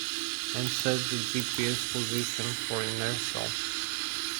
and set the GPS position for inertial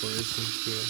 position here.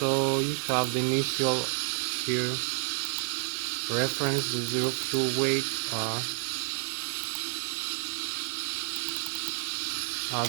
So you have the initial here, reference the zero fuel weight,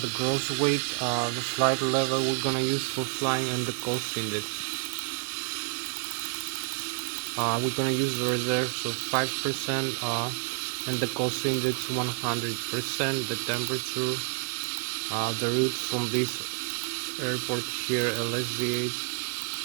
the gross weight, the flight level we're gonna use for flying, and the cost index. We're gonna use the reserves of 5%, and the cost index 100%, the temperature, the route from this airport here, Lszh,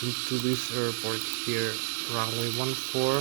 into this airport here, runway 14,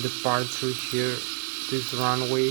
departure here, this runway,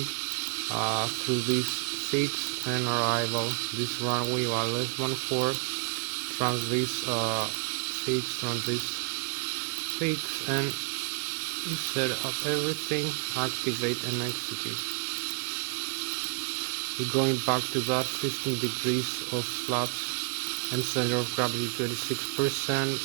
through this 6, and arrival this runway Lszh 14, trans this 6, trans this 6, and you set up everything, activate and execute. We're going back to that 15 degrees of flaps and center of gravity 26%,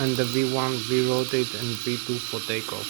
and the V1, V rotate, and V2 for takeoff.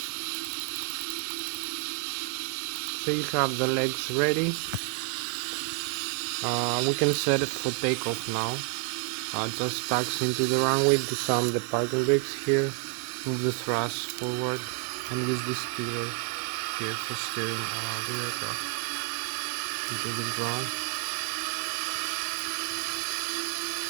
So you have the legs ready. We can set it for takeoff now. Just taxi into the runway, disarm the parking brakes here, move the thrust forward, and use the steerer here for steering the aircraft into the ground.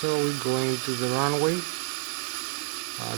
So we're going to the runway,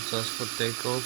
just for takeoff.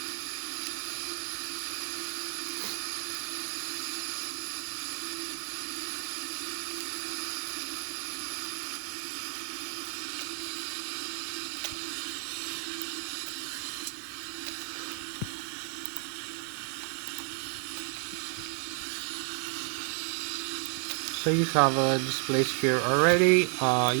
So you have displays here already. I'm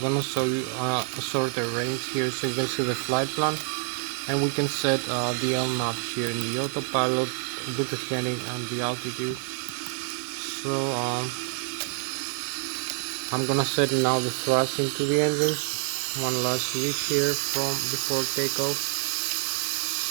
gonna show you a sort of range here, so you can see the flight plan, and we can set the LNAV here in the autopilot with the heading and the altitude. So I'm gonna set now the thrust into the engines. One last view here from before takeoff,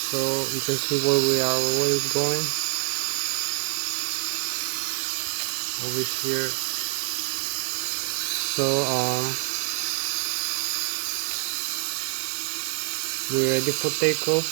so you can see where we are, where it's going over here. So we're ready for takeoff.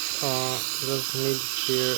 Just need here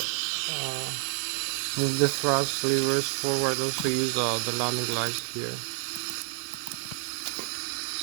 move the thrust levers forward. Also use the landing lights here.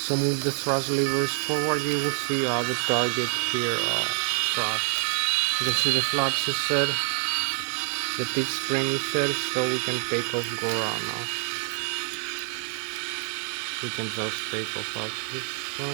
So move the thrust levers forward. You will see the target here. Thrust. You can see the flaps is set. The pitch spring is set, so we can take off. Go around now. We can just take off actually. So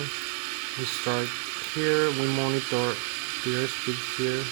we start here. We monitor the airspeed here.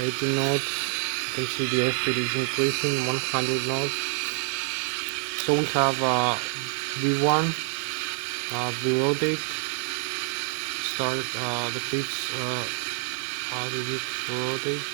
80 knots. You can see the airspeed is increasing, 100 knots. So we have V1, V rotate. Start the pitch altitude for rotate.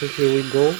So here we go.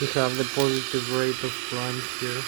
We have the positive rate of climb here.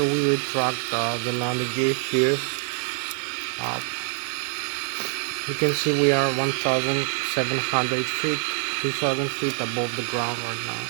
So we retract the landing gear here. You can see we are 1,700 feet, 2,000 feet above the ground right now.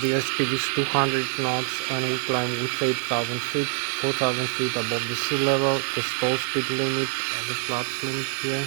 The airspeed is 200 knots and we climb with 8,000 feet, 4,000 feet above the sea level, the stall speed limit, the flat limit here.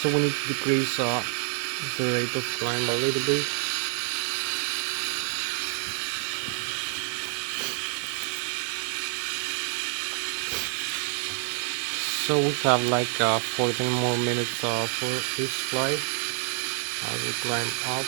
So we need to decrease the rate of climb a little bit. So we have like 14 more minutes for this flight as we climb up.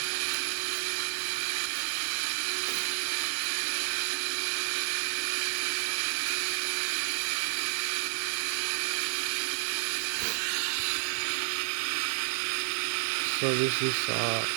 So this is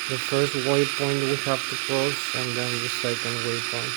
the first waypoint we have to cross, and then the second waypoint.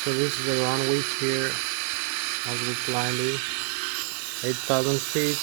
So this is the runway here as we climb it. 8,000 feet.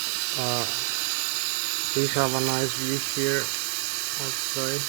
We have a nice view here outside.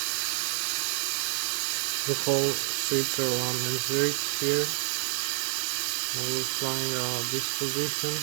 The whole Switzerland and Zurich here. We're flying this position.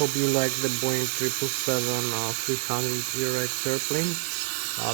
Hope you like the Boeing 777 300 airplane.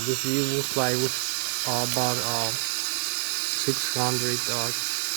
This view will fly with about 600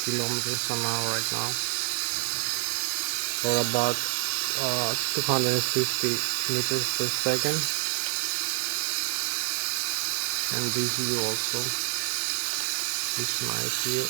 kilometers an hour right now, or about 250 meters per second. And this view also, this nice view.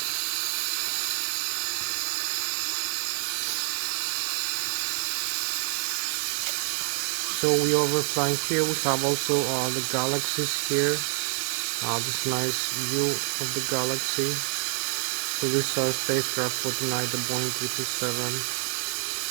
So we overflying here. We have also the galaxies here. This nice view of the galaxy. So this is our spacecraft for tonight, the Boeing 777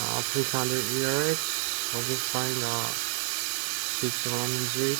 300 ERX. Overflying Switzerland and Zurich.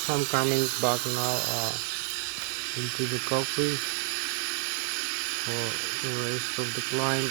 So I'm coming back now into the cockpit for the rest of the climb.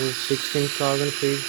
With 16,000 feet,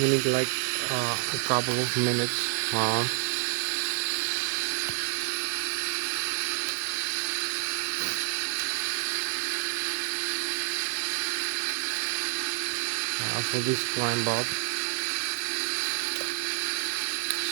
we need like a couple of minutes. For this climb up.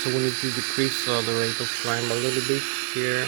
So we need to decrease the rate of climb a little bit here.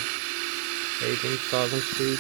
18,000 feet.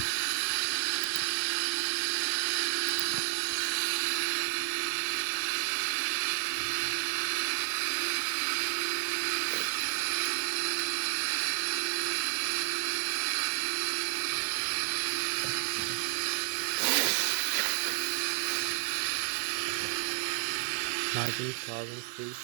feet.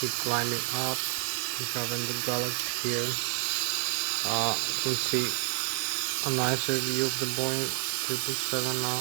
Keep climbing up. We have in the galaxy here. You can see a nicer view of the Boeing 777 now.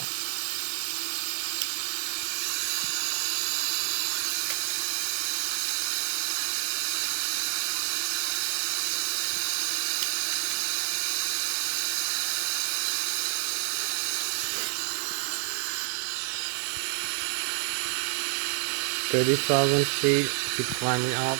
$30,000 feet, keep climbing up.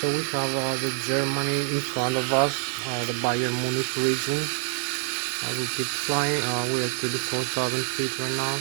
So we have the Germany in front of us, the Bayern Munich region. We keep flying. We are 34,000 feet right now.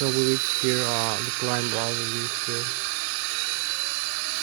So we reach here, the climb already here.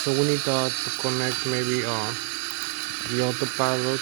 So we need to connect maybe the autopilot.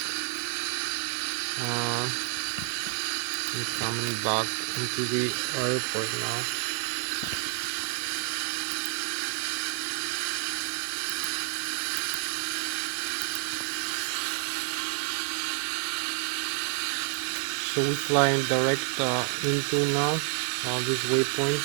I'm coming back into the airport now. So we flying direct into now this waypoint.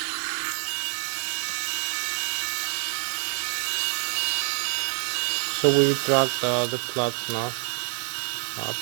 So we retract the flaps now up.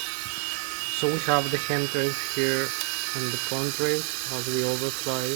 So we have the chemtrails here and the contrails as we overfly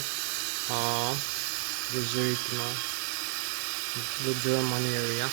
the Zurich now, the German area.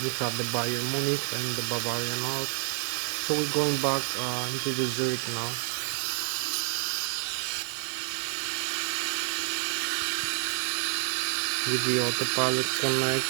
We have the Bayern Munich and the Bavarian out. So we're going back into the Zurich now. With the autopilot connect.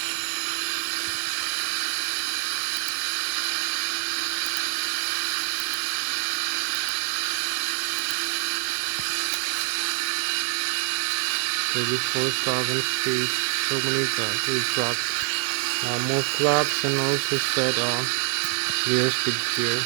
Maybe 4,000 feet. So we need to retract more flaps and also set the airspeed here.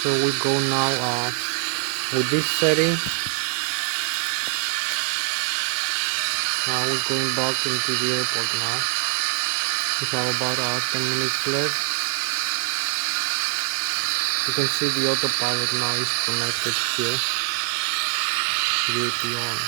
So we go now with this setting. We're going back into the airport now. We have about 10 minutes left. You can see the autopilot now is connected here. VP on.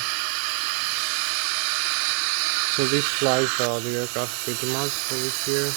So this flies the aircraft pretty much over here.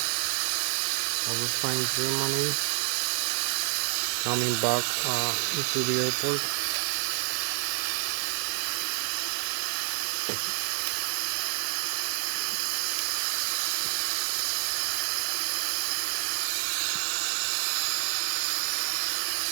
Overflying Germany. Coming back into the airport.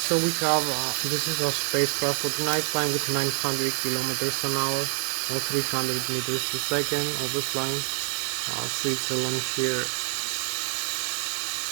So we have, this is a spacecraft for tonight flying with 900 kilometers an hour or 300 meters per second, overflying Switzerland here.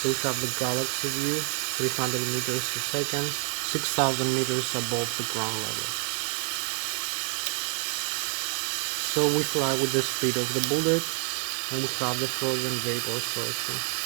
So we have the galaxy view, 300 meters per second, 6,000 meters above the ground level. So we fly with the speed of the bullet and we have the frozen vapor sourcing.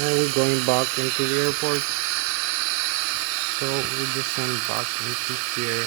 And we're going back into the airport, so we descend back into here.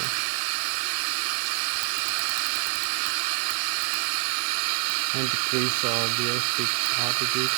And decrease the airspeed altitude.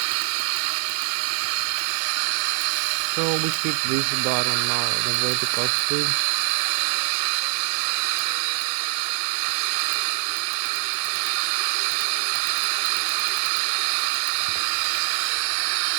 So we hit this button now, the vertical speed.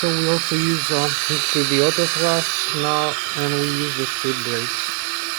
So we also use the auto thrust now, and we use the speed brakes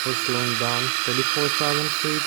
for slowing down 34,000 feet.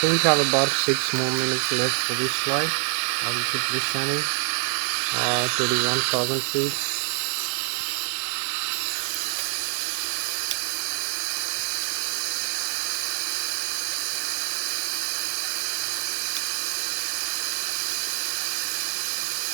So we have about 6 more minutes left for this flight. I will keep descending 31,000 feet.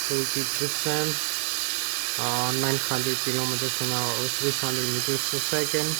So we keep descent 900 kilometers an hour or 300 meters per second,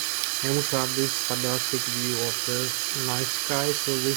and we have this fantastic view of the night sky. So this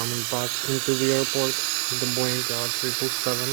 coming back into the airport with the Boeing 777.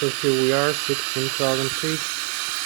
So here we are, 16,000 feet.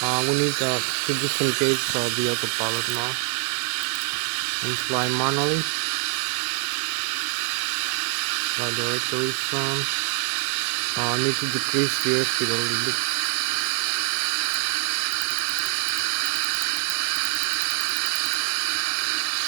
We need to disengage the autopilot now and fly manually. Fly directory from. Need to decrease the airspeed a little bit.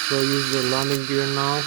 So use the landing gear now.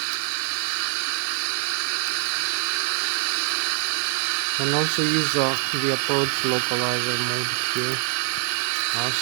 And also use the approach localizer mode here.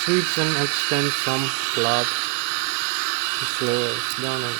Switch and extend some flap to slow us down and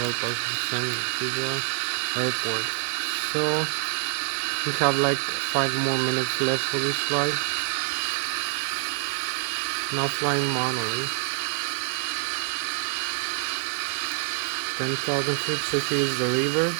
help us descend to the airport. So we have like 5 more minutes left for this flight. Now flying manually. 10,000 feet, so here is the river.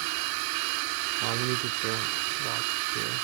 We need to turn back here.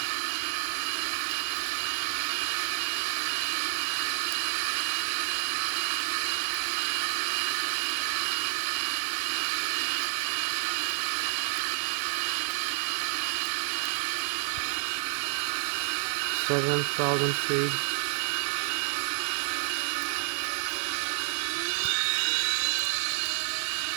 Seven thousand feet.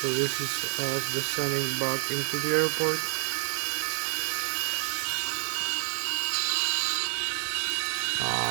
So this is us descending back into the airport.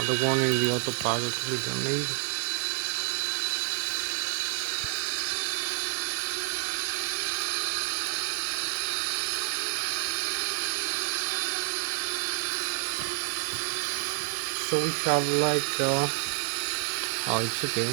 The one in the autopilot we don't need. So we have like oh, it's okay.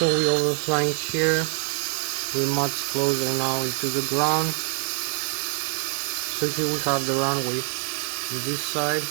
So we overflying here. We're much closer now into the ground. So here we have the runway on this side.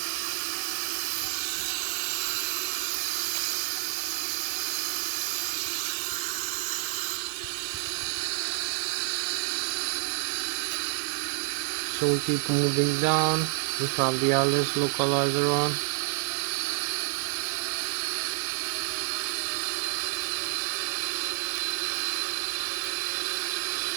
So we keep moving down. We have the Lszh localizer on.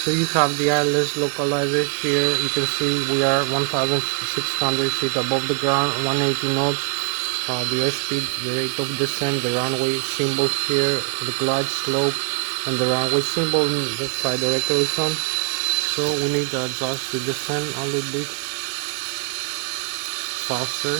So you have the Lszh localizer here. You can see we are 1,600 feet above the ground, 180 knots. The airspeed, the rate of descent, the runway symbol here, the glide slope, and the runway symbol in the side directly on. So we need to adjust the descent a little bit faster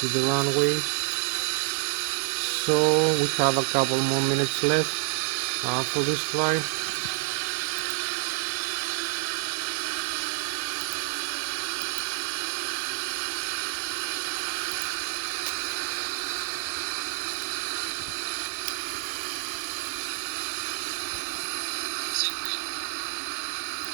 to the runway. So we have a couple more minutes left for this flight.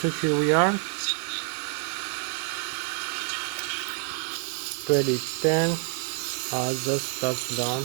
So here we are, ready 10, just touched down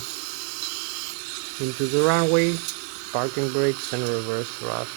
into the runway, parking brakes and reverse thrust.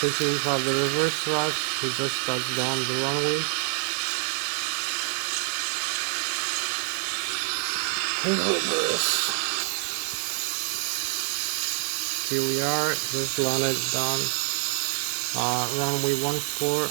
So here we have the reverse thrust, we just touched down the runway. And reverse. Here we are, just landed down runway 14.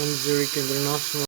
On Zurich International.